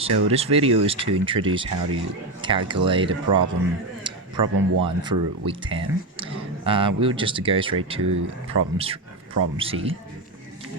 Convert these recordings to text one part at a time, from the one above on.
So this video is to introduce how to calculate a problem 1 for week 10. We'll just go straight to problem C.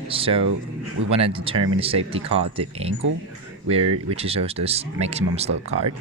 So we want to determine the safety card dip angle, which is also the maximum slope card.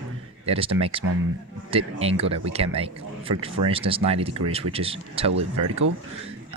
That is the maximum dip angle that we can make. For instance, 90 degrees, which is totally vertical.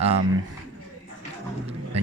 And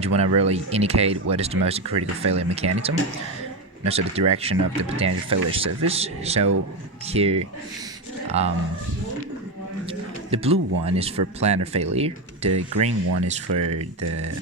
you want to really indicate what is the most critical failure mechanism, and also the direction of the potential failure surface. So here, the blue one is for planar failure, the green one is for the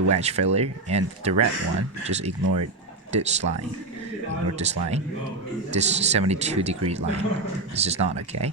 wedge failure, and the red one, just ignore this line. Ignore this line, this 72 degree line. This is not okay.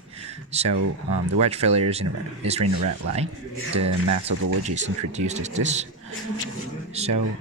So the wedge failure is in the red line. The methodology is introduced as this. So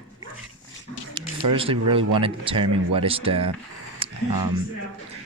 firstly, we really want to determine what is the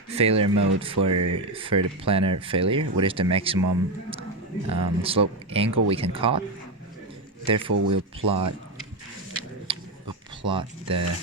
failure mode for the planar failure. What is the maximum slope angle we can cut? Therefore, we'll plot the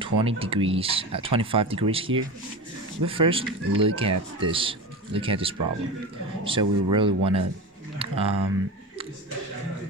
25 degrees here. We'll first look at this problem. So we really want to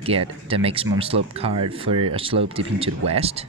get the maximum slope card for a slope dipping to the west.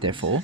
Therefore,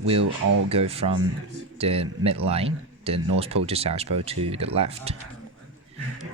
we'll all go from the midline, the north pole to south pole, to the left,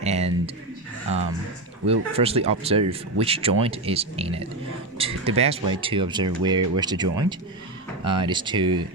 and we'll firstly observe which joint is in it. The best way to observe where's the joint, it is to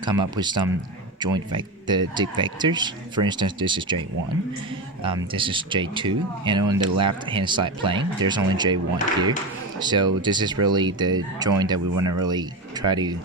come up with some joint the dip vectors. For instance, this is J1, this is J2, and on the left hand side plane there's only J1 here. So this is really the joint that we want to really try to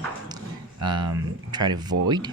avoid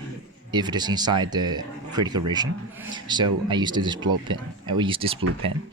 if it is inside the critical region. So I used this blue pen. I will use this blue pen.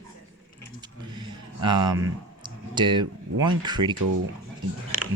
The one critical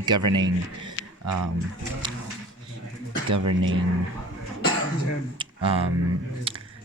governing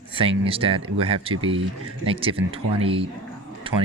thing is that it will have to be negative in 20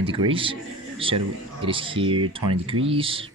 degrees. So it is here 20 degrees,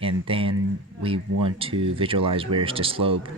and then we want to visualize where's the slope,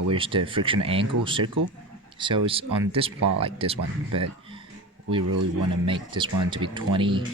where's the friction angle circle. So it's on this plot like this one, but we really want to make this one to be 20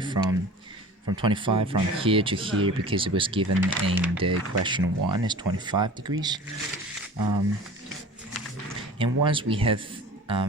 from 25 from here to here, because it was given in the question 1 is 25 degrees. And once we have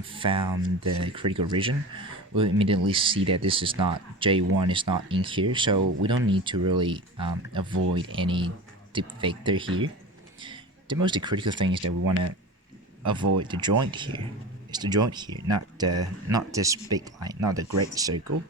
found the critical region, we'll immediately see that this is not, J1 is not in here, so we don't need to really avoid any dip vector here. The most critical thing is that we want to avoid the joint here. It's the joint here, not this big line, not the great circle.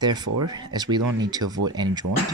Therefore, as we don't need to avoid any joint,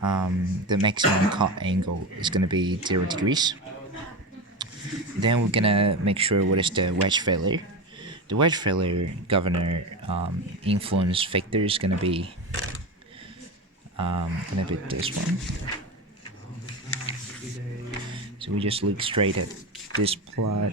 the maximum cut angle is going to be 0 degrees. Then we're gonna make sure what is the wedge failure. The wedge failure governor influence factor is gonna be this one. So we just look straight at this plot.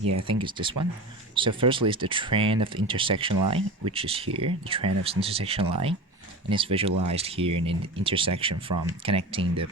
Yeah, I think it's this one. So firstly is the trend of intersection line, which is here, the trend of intersection line, and it's visualized here in the intersection from connecting the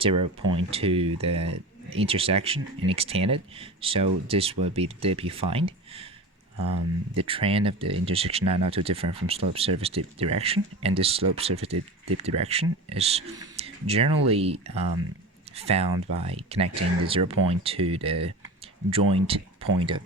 0 point to the intersection and extend it. So this will be the dip you find. The trend of the intersection are not too different from slope surface dip direction, and this slope surface dip direction is generally found by connecting the 0 point to the joint point of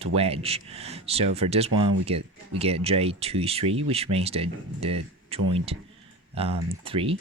the wedge. So for this one we get J23, which means the joint 3,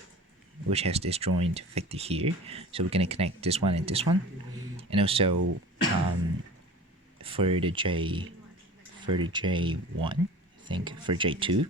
which has this joint vector here. So we're gonna connect this one and this one, and also for the J1, I think for J2,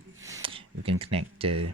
we can connect the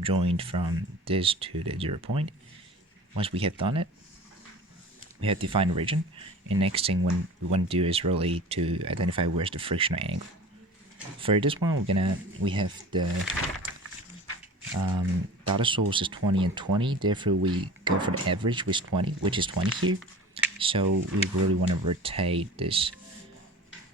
joint from this to the 0 point. Once we have done it, we have defined the region, and next thing we want to do is really to identify where's the frictional angle. For this one, we have the data source is 20 and 20, therefore we go for the average with 20, which is 20 here. So we really want to rotate this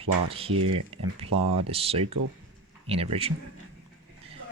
plot here and plot a circle in a region.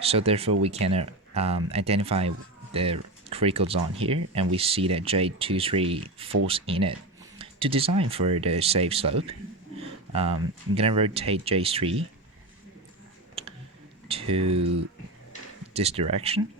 So therefore we can identify the critical zone here, and we see that J23 falls in it. To design for the safe slope, I'm gonna rotate J3 to this direction,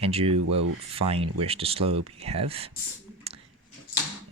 and you will find where's the slope you have.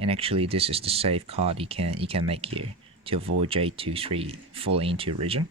And actually, this is the safe card you can make here to avoid J23 falling into a region.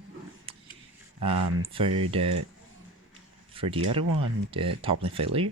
For the other one, the toppling failure,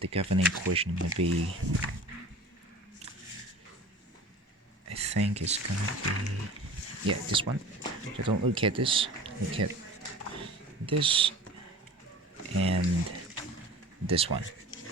the governing equation would be, I think it's gonna be, yeah, this one. So don't look at this, look at this and this one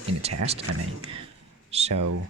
in the test, I mean. So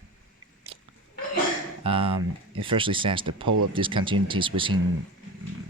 it firstly says the pole of discontinuities within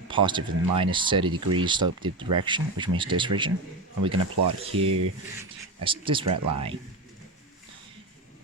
positive and minus 30 degrees slope direction, which means this region. And we're gonna plot here as this red line.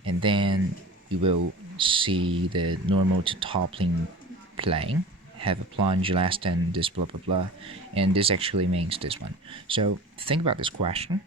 And then we will see the normal to toppling plane have a plunge less than this blah blah blah, and this actually means this one. So think about this question.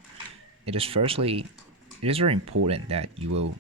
It is very important that you will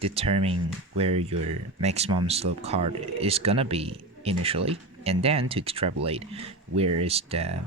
determine where your maximum slope card is gonna be initially, and then to extrapolate where is the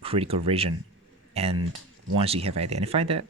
critical region. And once you have identified that,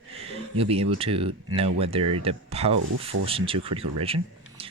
you'll be able to know whether the pole falls into a critical region.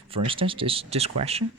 For instance, this question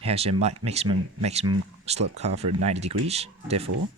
has a maximum slope curve for 90 degrees. Therefore,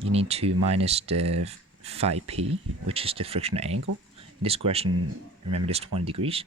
you need to minus the phi p, which is the frictional angle. In this question, remember, this 20 degrees.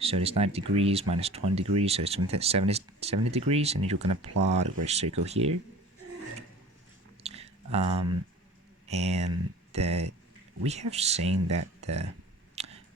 So it's 90 degrees minus 20 degrees, so it's 70 degrees, and you're gonna plot a great circle here. And we have seen that the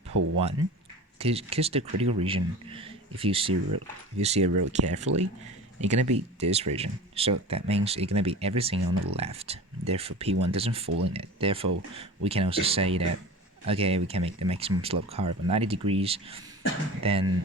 pole 1, because the critical region, if you see it really carefully, it's gonna be this region. So that means it's gonna be everything on the left. Therefore, P1 doesn't fall in it. Therefore, we can also say that, okay, we can make the maximum slope curve of 90 degrees. Then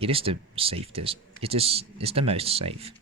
it is the safest. It's the most safe.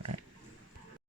All right.